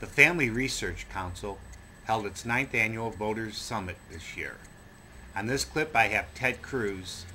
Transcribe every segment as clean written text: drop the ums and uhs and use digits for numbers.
The Family Research Council held its 9th annual Voters Summit this year. On this clip I have Ted Cruz,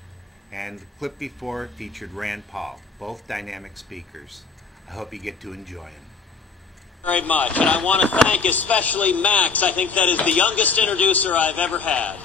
and the clip before featured Rand Paul, both dynamic speakers. I hope you get to enjoy them. Very much, and I want to thank especially Max. I think that is the youngest introducer I've ever had.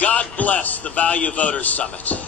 God bless the Value Voters Summit.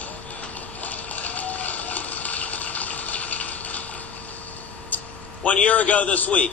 One year ago this week,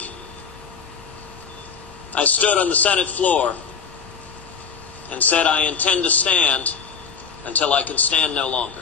I stood on the Senate floor and said, I intend to stand until I can stand no longer.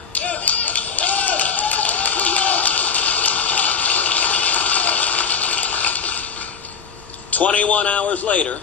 21 hours later,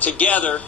together,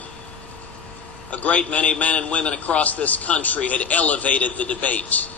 a great many men and women across this country had elevated the debate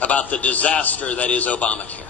about the disaster that is Obamacare.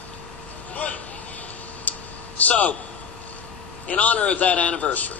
So, in honor of that anniversary,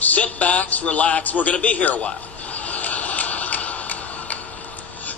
sit back, relax, we're going to be here a while.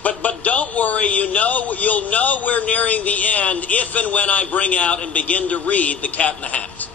But don't worry, you'll know we're nearing the end if and when I bring out and begin to read The Cat in the Hat.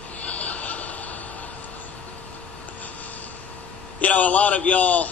You know, a lot of y'all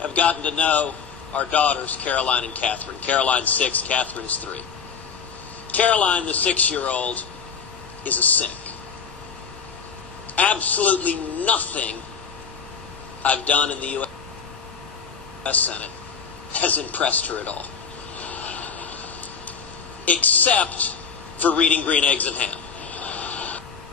have gotten to know our daughters, Caroline and Catherine. Caroline's 6, Catherine's 3. Caroline, the 6-year-old, is a cynic. Absolutely nothing I've done in the U.S. Senate has impressed her at all. Except for reading Green Eggs and Ham.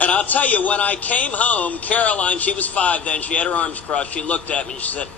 And I'll tell you, when I came home, Caroline, she was 5 then, she had her arms crossed, she looked at me and she said,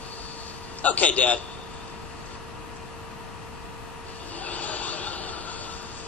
"Okay, Dad."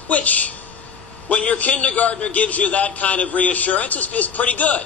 Which, when your kindergartner gives you that kind of reassurance, is pretty good.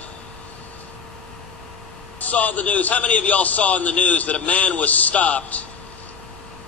Saw the news. How many of y'all saw in the news that a man was stopped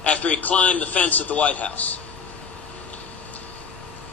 after he climbed the fence at the White House?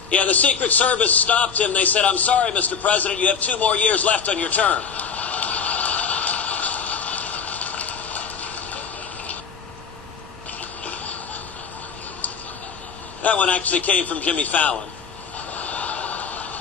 Yeah, the Secret Service stopped him. They said, "I'm sorry, Mr. President, you have 2 more years left on your term." That one actually came from Jimmy Fallon.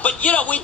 But, you know, we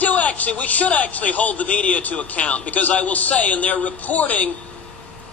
should actually hold the media to account, because I will say, in their reporting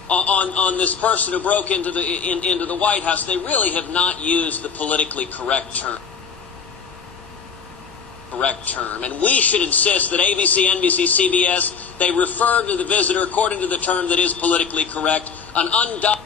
on this person who broke into the White House, they really have not used the politically correct term. And we should insist that ABC, NBC, CBS, they refer to the visitor according to the term that is politically correct, an undocumented.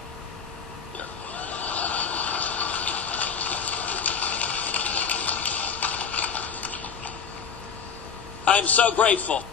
I'm so grateful.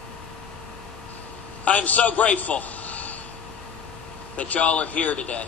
I'm so grateful that y'all are here today,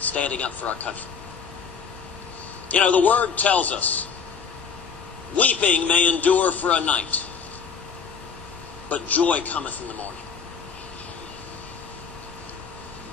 standing up for our country. You know, the Word tells us, weeping may endure for a night, but joy cometh in the morning.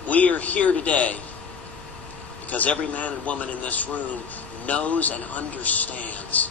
We are here today because every man and woman in this room knows and understands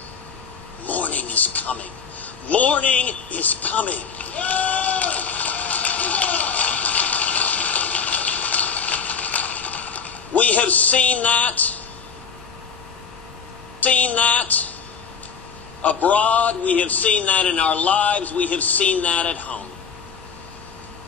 morning is coming. Morning is coming. We have seen that abroad. We have seen that in our lives. We have seen that at home.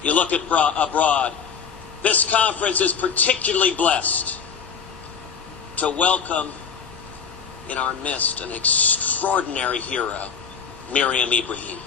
You look at abroad. This conference is particularly blessed to welcome in our midst an extraordinary hero, Miriam Ibrahim.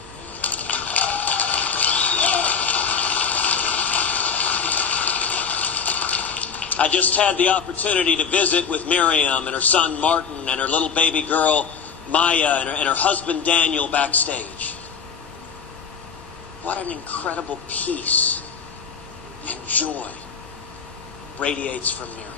I just had the opportunity to visit with Miriam and her son Martin and her little baby girl Maya and her husband Daniel backstage. What an incredible peace and joy radiates from Miriam.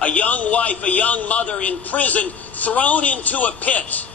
A young wife, a young mother in prison, thrown into a pit,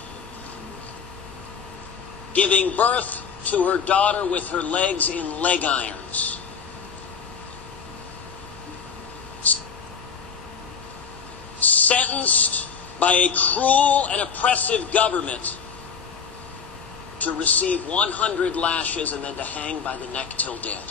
giving birth to her daughter with her legs in leg irons. Sentenced by a cruel and oppressive government to receive 100 lashes and then to hang by the neck till dead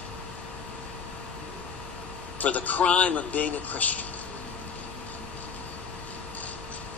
for the crime of being a Christian.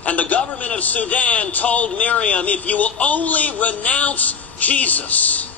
And the government of Sudan told Miriam, if you will only renounce Jesus,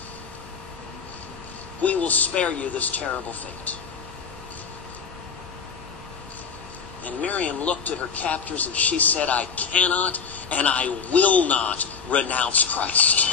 we will spare you this terrible fate. And Miriam looked at her captors and she said, I cannot and I will not renounce Christ.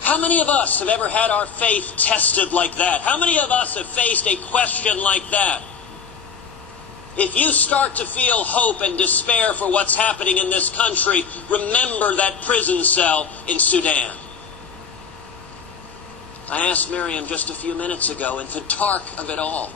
How many of us have ever had our faith tested like that? How many of us have faced a question like that? If you start to feel hope and despair for what's happening in this country, remember that prison cell in Sudan. I asked Miriam just a few minutes ago, in the dark of it all,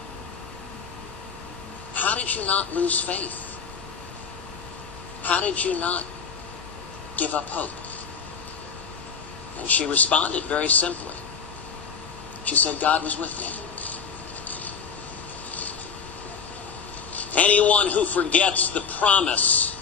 how did you not lose faith? How did you not give up hope? And she responded very simply. She said, God was with me. Anyone who forgets the promise,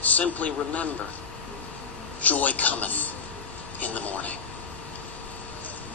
simply remember, joy cometh in the morning.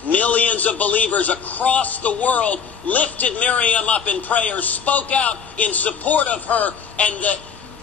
Millions of believers across the world lifted Miriam up in prayer, spoke out in support of her, and the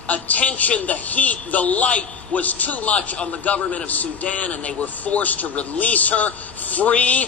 attention, the heat, the light was too much on the government of Sudan, and they were forced to release her free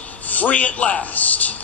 at last.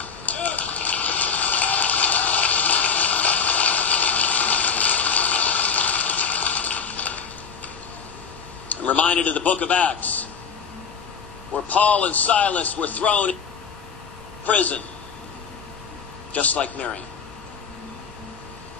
I'm reminded of the book of Acts, where Paul and Silas were thrown in prison, just like Miriam.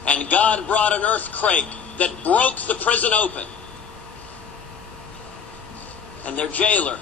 And God brought an earthquake that broke the prison open. And their jailer,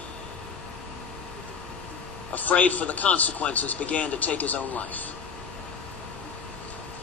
afraid for the consequences, began to take his own life.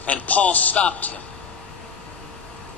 And Paul stopped him.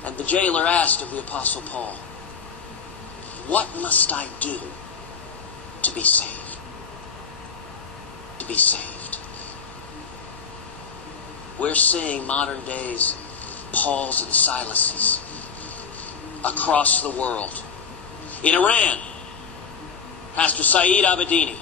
And the jailer asked of the Apostle Paul, what must I do to be saved? To be saved. We're seeing modern days Pauls and Silases across the world. In Iran, Pastor Saeed Abedini.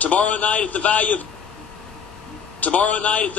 Tomorrow night at the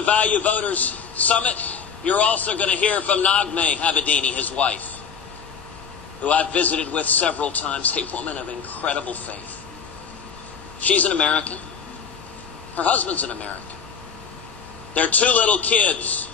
Value Voters Summit, you're also going to hear from Naghmeh Abedini, his wife, who I've visited with several times, a woman of incredible faith. She's an American. Her husband's an American. Their two little kids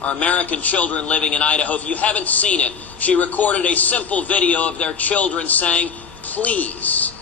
are American children living in Idaho. If you haven't seen it, she recorded a simple video of their children saying, please,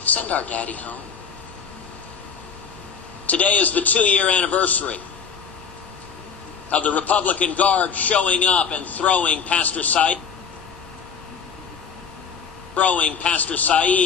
send our daddy home. Today is the 2-year anniversary of the Republican Guard showing up and throwing Pastor Saeed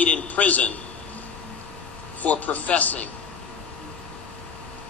in prison for professing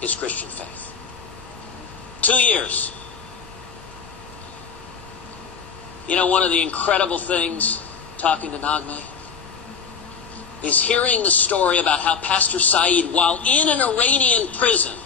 his Christian faith. 2 years. You know, one of the incredible things, talking to Naghmeh, is hearing the story about how Pastor Saeed, while in an Iranian prison,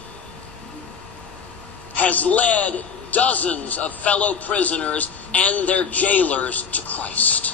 has led dozens of fellow prisoners and their jailers to Christ.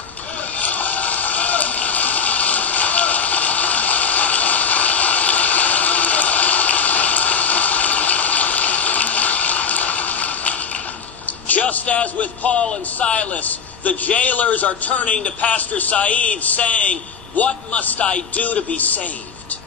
Just as with Paul and Silas, the jailers are turning to Pastor Saeed saying, what must I do to be saved?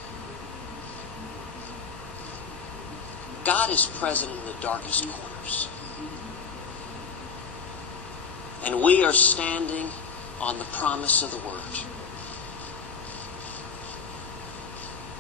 God is present in the darkest corners. And we are standing on the promise of the Word.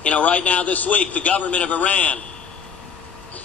You know, right now this week, the government of Iran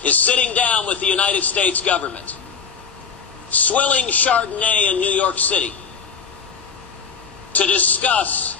is sitting down with the United States government, swilling Chardonnay in New York City, to discuss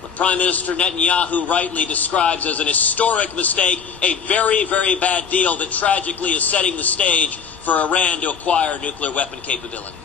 what Prime Minister Netanyahu rightly describes as an historic mistake, a very, very bad deal that tragically is setting the stage for Iran to acquire nuclear weapon capability.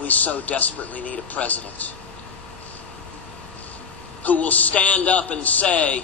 We so desperately need a president who will stand up and say,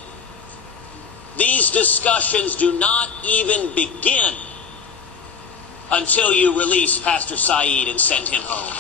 these discussions do not even begin until you release Pastor Saeed and send him home.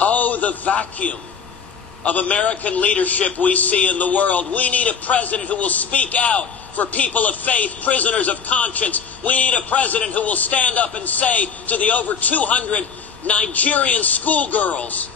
Oh, the vacuum of American leadership we see in the world. We need a president who will speak out for people of faith, prisoners of conscience. We need a president who will stand up and say to the over 200 Nigerian schoolgirls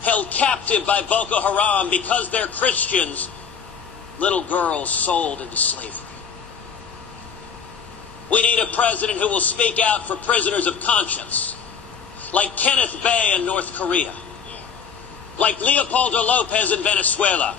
held captive by Boko Haram because they're Christians, little girls sold into slavery. We need a president who will speak out for prisoners of conscience, like Kenneth Bae in North Korea, like Leopoldo Lopez in Venezuela,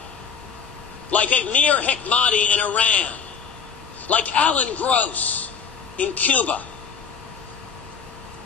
like Amir Hekmati in Iran, like Alan Gross in Cuba,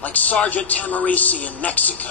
like Sergeant Tamarisi in Mexico.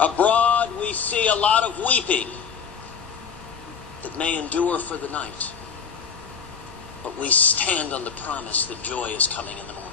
Abroad we see a lot of weeping that may endure for the night. But we stand on the promise that joy is coming in the morning.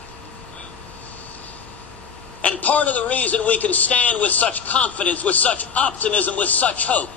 And part of the reason we can stand with such confidence, with such optimism, with such hope,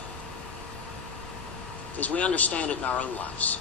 is we understand it in our own lives.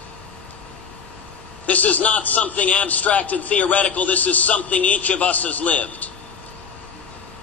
This is not something abstract and theoretical. This is something each of us has lived.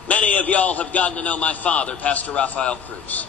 Many of y'all have gotten to know my father, Pastor Raphael Cruz.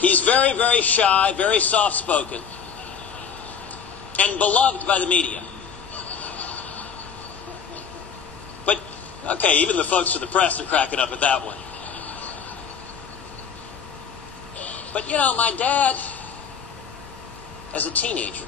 He's very, very shy, very soft-spoken, and beloved by the media. But, okay, even the folks from the press are cracking up at that one. But, you know, my dad, as a teenager,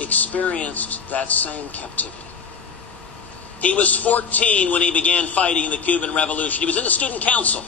experienced that same captivity. He was 14 when he began fighting in the Cuban Revolution. He was in the student council.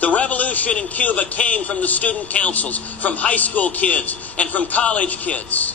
The revolution in Cuba came from the student councils, from high school kids and from college kids.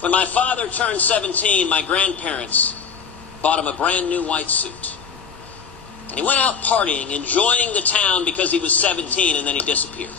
When my father turned 17, my grandparents bought him a brand new white suit. And he went out partying, enjoying the town because he was 17, and then he disappeared.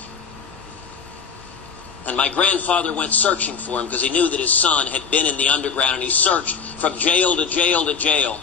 And my grandfather went searching for him because he knew that his son had been in the underground, and he searched from jail to jail to jail.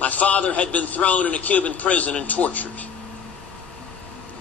My father had been thrown in a Cuban prison and tortured,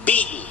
beaten,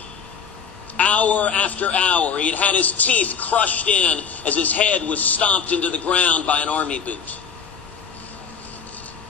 hour after hour. He had had his teeth crushed in as his head was stomped into the ground by an army boot.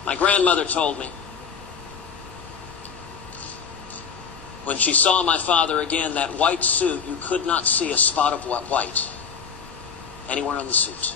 My grandmother told me, when she saw my father again, that white suit, you could not see a spot of white anywhere on the suit.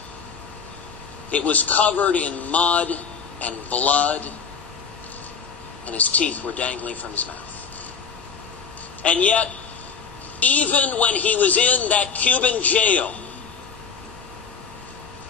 It was covered in mud and blood, and his teeth were dangling from his mouth. And yet, even when he was in that Cuban jail,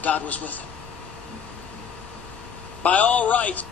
God was with him. By all rights,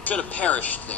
he should have perished there.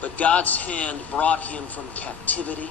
But God's hand brought him from captivity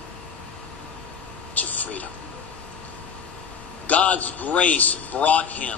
to freedom. God's grace brought him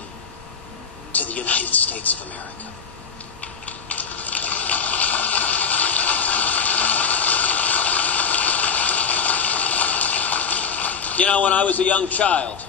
to the United States of America. You know, when I was a young child,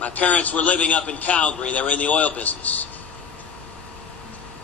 my parents were living up in Calgary. They were in the oil business.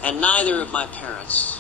And neither of my parents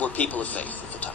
were people of faith at the time.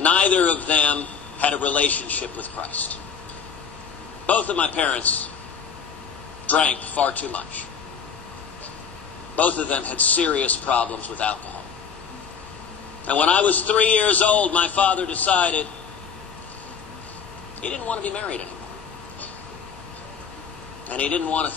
Neither of them had a relationship with Christ. Both of my parents drank far too much. Both of them had serious problems with alcohol. And when I was 3 years old, my father decided he didn't want to be married anymore. And he didn't want a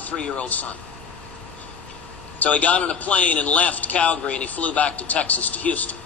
three-year-old son. So he got on a plane and left Calgary, and he flew back to Texas, to Houston.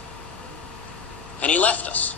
And he left us.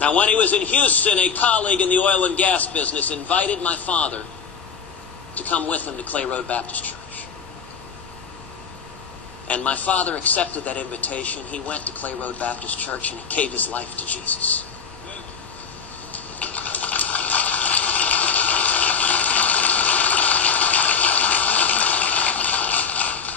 Now, when he was in Houston, a colleague in the oil and gas business invited my father to come with him to Clay Road Baptist Church. And my father accepted that invitation. He went to Clay Road Baptist Church and he gave his life to Jesus.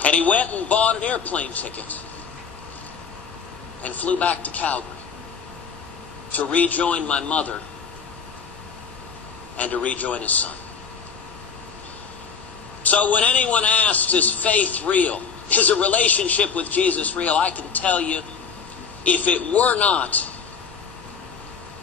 And he went and bought an airplane ticket and flew back to Calgary to rejoin my mother and to rejoin his son. So when anyone asks, is faith real? Is a relationship with Jesus real? I can tell you, if it were not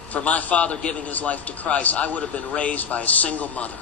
for my father giving his life to Christ, I would have been raised by a single mother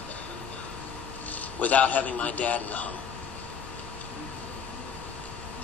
without having my dad in the home.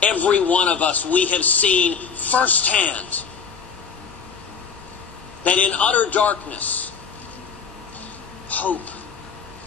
Every one of us, we have seen firsthand that in utter darkness, hope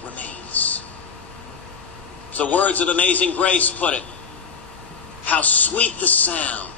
remains. As the words of Amazing Grace put it, how sweet the sound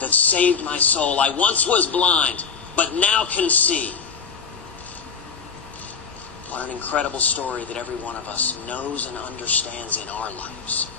that saved my soul. I once was blind, but now can see. What an incredible story that every one of us knows and understands in our lives.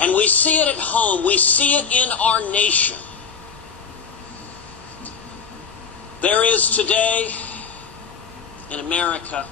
And we see it at home. We see it in our nation. There is today in America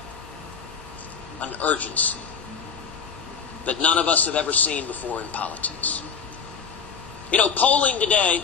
an urgency that none of us have ever seen before in politics. You know, polling today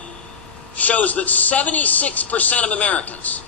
shows that 76% of Americans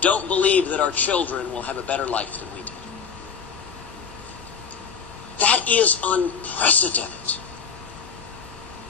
don't believe that our children will have a better life than we did. That is unprecedented.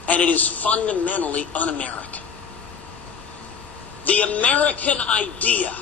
And it is fundamentally un-American. The American idea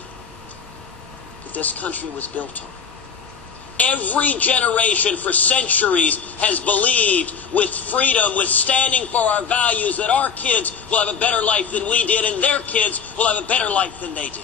that this country was built on. Every generation for centuries has believed with freedom, with standing for our values, that our kids will have a better life than we did and their kids will have a better life than they did.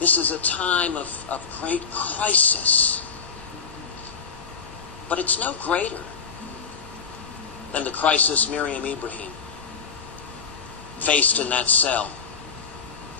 This is a time of great crisis. But it's no greater than the crisis Miriam Ibrahim faced in that cell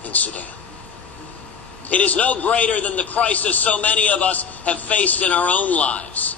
in Sudan. It is no greater than the crisis so many of us have faced in our own lives.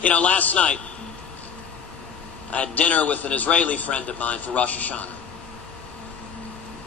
You know, last night I had dinner with an Israeli friend of mine for Rosh Hashanah.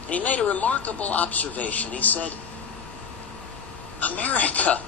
And he made a remarkable observation. He said, America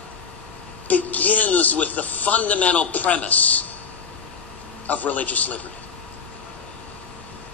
begins with the fundamental premise of religious liberty.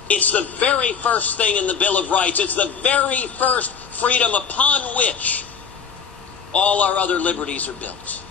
It's the very first thing in the Bill of Rights. It's the very first freedom upon which all our other liberties are built.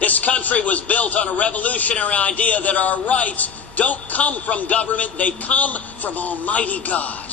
This country was built on a revolutionary idea that our rights don't come from government, they come from Almighty God.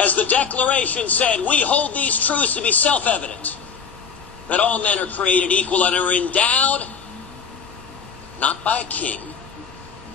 As the Declaration said, we hold these truths to be self-evident, that all men are created equal and are endowed, not by a king,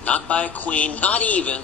not by a queen, not even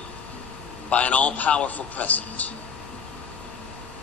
by an all-powerful president,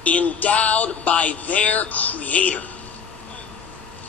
endowed by their Creator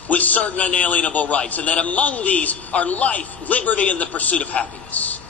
with certain unalienable rights, and that among these are life, liberty, and the pursuit of happiness.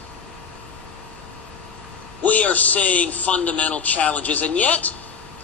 We are seeing fundamental challenges, and yet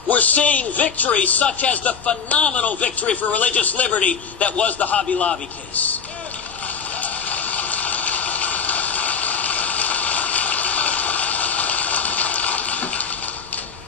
we're seeing victories such as the phenomenal victory for religious liberty that was the Hobby Lobby case.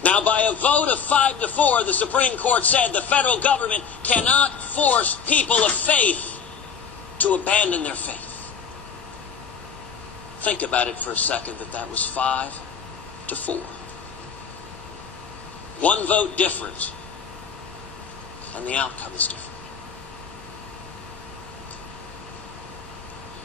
Now, by a vote of 5-4, the Supreme Court said the federal government cannot force people of faith to abandon their faith. Think about it for a second, that was 5-4. One vote different, and the outcome is different.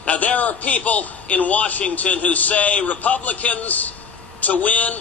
Now, there are people in Washington who say Republicans, to win,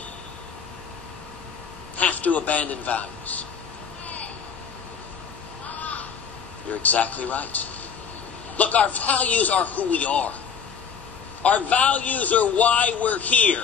have to abandon values. You're exactly right. Look, our values are who we are. Our values are why we're here.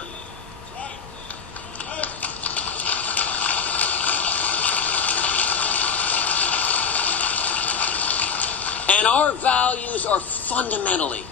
And our values are fundamentally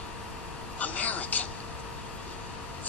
American.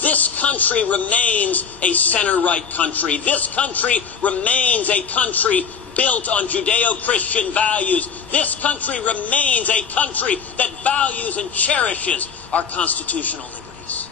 This country remains a center-right country. This country remains a country built on Judeo-Christian values. This country remains a country that values and cherishes our constitutional liberties.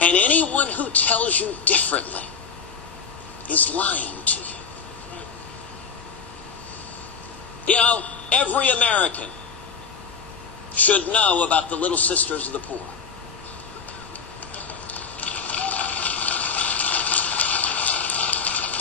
And anyone who tells you differently is lying to you. You know, every American should know about the Little Sisters of the Poor.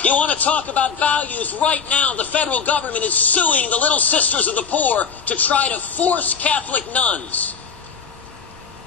You want to talk about values? Right now, the federal government is suing the Little Sisters of the Poor to try to force Catholic nuns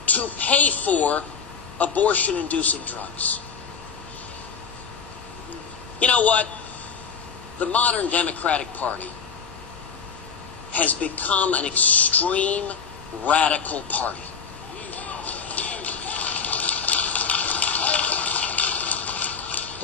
to pay for abortion-inducing drugs. You know what? The modern Democratic Party has become an extreme radical party.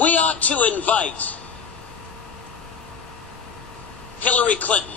We ought to invite Hillary Clinton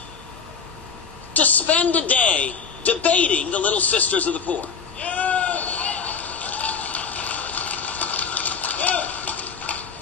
to spend a day debating the Little Sisters of the Poor.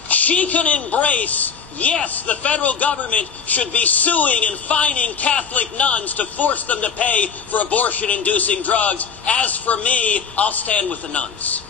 She can embrace, yes, the federal government should be suing and fining Catholic nuns to force them to pay for abortion-inducing drugs. As for me, I'll stand with the nuns.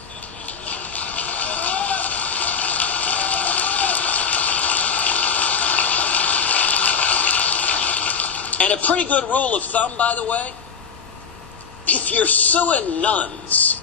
And a pretty good rule of thumb, by the way, if you're suing nuns,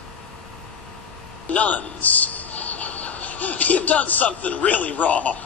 you've done something really wrong.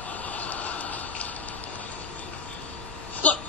Look,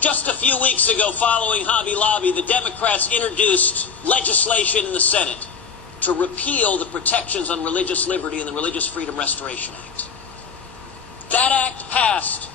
just a few weeks ago, following Hobby Lobby, the Democrats introduced legislation in the Senate to repeal the protections on religious liberty in the Religious Freedom Restoration Act. That act passed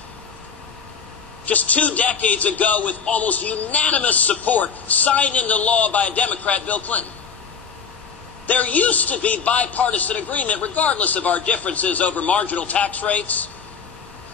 just 2 decades ago with almost unanimous support, signed into law by a Democrat, Bill Clinton. There used to be bipartisan agreement, regardless of our differences over marginal tax rates.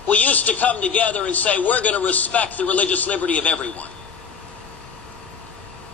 We used to come together and say, we're going to respect the religious liberty of everyone.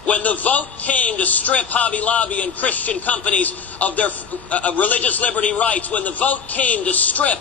When the vote came to strip Hobby Lobby and Christian companies of their religious liberty rights, when the vote came to strip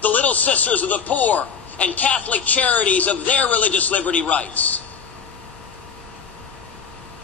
the Little Sisters of the Poor and Catholic charities of their religious liberty rights,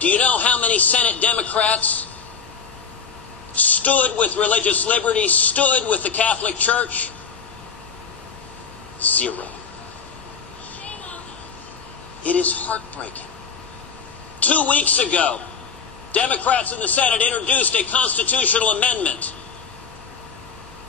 do you know how many Senate Democrats stood with religious liberty, stood with the Catholic Church? 0. It is heartbreaking. 2 weeks ago, Democrats in the Senate introduced a constitutional amendment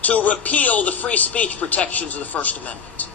to repeal the free speech protections of the First Amendment,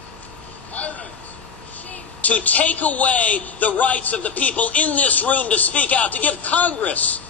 to take away the rights of the people in this room to speak out, to give Congress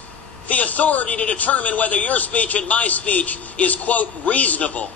the authority to determine whether your speech and my speech is, quote, reasonable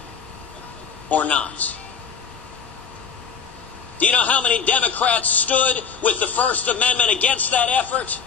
or not. Do you know how many Democrats stood with the First Amendment against that effort?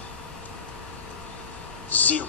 0.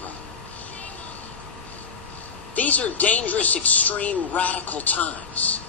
These are dangerous, extreme, radical times.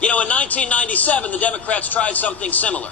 You know, in 1997, the Democrats tried something similar.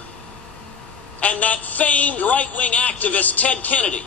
And that famed right-wing activist, Ted Kennedy,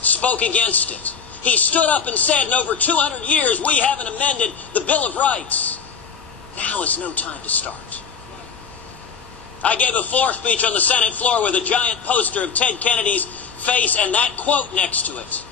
spoke against it. He stood up and said, in over 200 years, we haven't amended the Bill of Rights. Now is no time to start. I gave a floor speech on the Senate floor with a giant poster of Ted Kennedy's face and that quote next to it.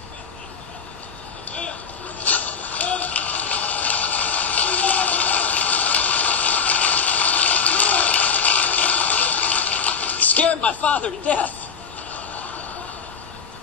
Scared my father to death.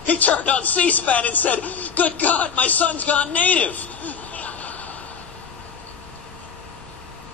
He turned on C-SPAN and said, "Good God, my son's gone native."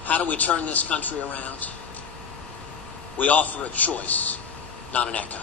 How do we turn this country around? We offer a choice, not an echo.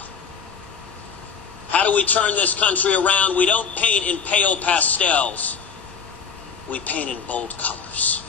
How do we turn this country around? We don't paint in pale pastels. We paint in bold colors.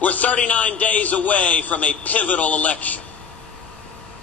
We're 39 days away from a pivotal election.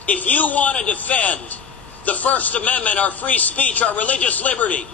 If you want to defend the First Amendment, our free speech, our religious liberty,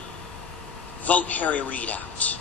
vote Harry Reid out.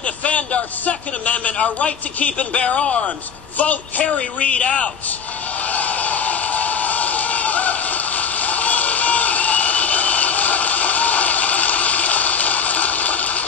to defend our Second Amendment, our right to keep and bear arms, vote Harry Reid out.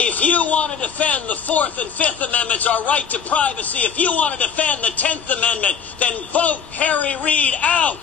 If you want to defend the Fourth and Fifth Amendments, our right to privacy, if you want to defend the 10th Amendment, then vote Harry Reid out.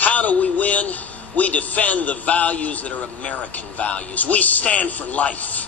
How do we win? We defend the values that are American values. We stand for life.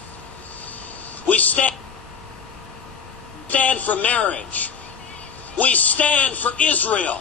We stand for marriage. We stand for Israel.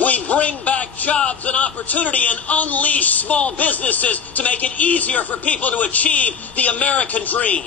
We bring back jobs and opportunity and unleash small businesses to make it easier for people to achieve the American dream.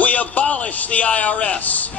We abolish the IRS.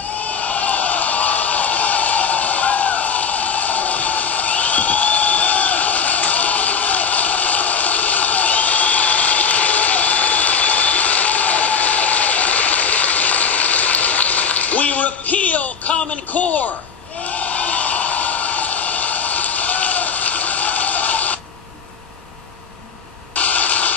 We repeal Common Core.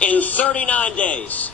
In 39 days,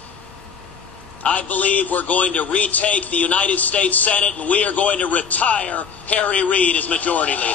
I believe we're going to retake the United States Senate, and we are going to retire Harry Reid as Majority Leader.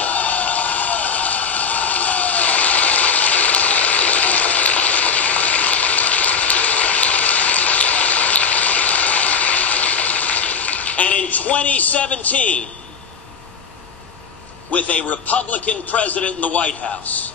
And in 2017, with a Republican president in the White House,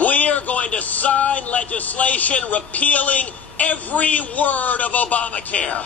we are going to sign legislation repealing every word of Obamacare.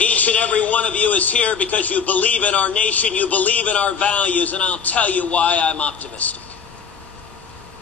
Each and every one of you is here because you believe in our nation, you believe in our values, and I'll tell you why I'm optimistic.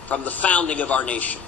From the founding of our nation,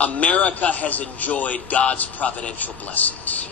America has enjoyed God's providential blessings.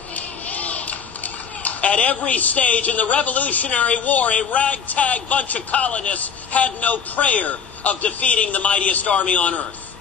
At every stage in the Revolutionary War, a ragtag bunch of colonists had no prayer of defeating the mightiest army on earth.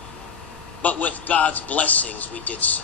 But with God's blessings, we did so.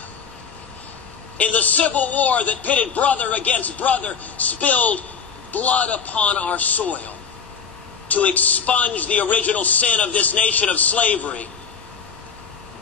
In the Civil War that pitted brother against brother, spilled blood upon our soil to expunge the original sin of this nation of slavery.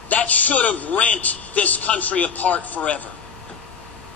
That should have rent this country apart forever.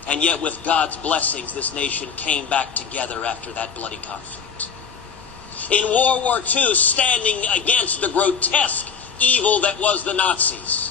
And yet with God's blessings, this nation came back together after that bloody conflict. In World War II, standing against the grotesque evil that was the Nazis,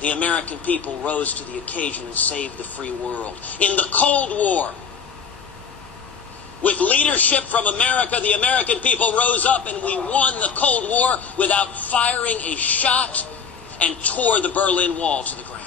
the American people rose to the occasion and saved the free world. In the Cold War, with leadership from America, the American people rose up and we won the Cold War without firing a shot and tore the Berlin Wall to the ground.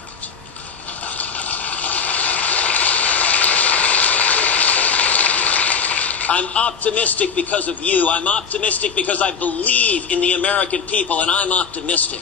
I'm optimistic because of you. I'm optimistic because I believe in the American people, and I'm optimistic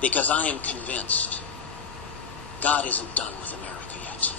because I am convinced God isn't done with America yet.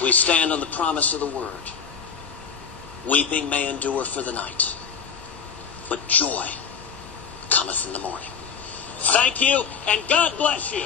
We stand on the promise of the Word. Weeping may endure for the night, but joy cometh in the morning. Thank you, and God bless you.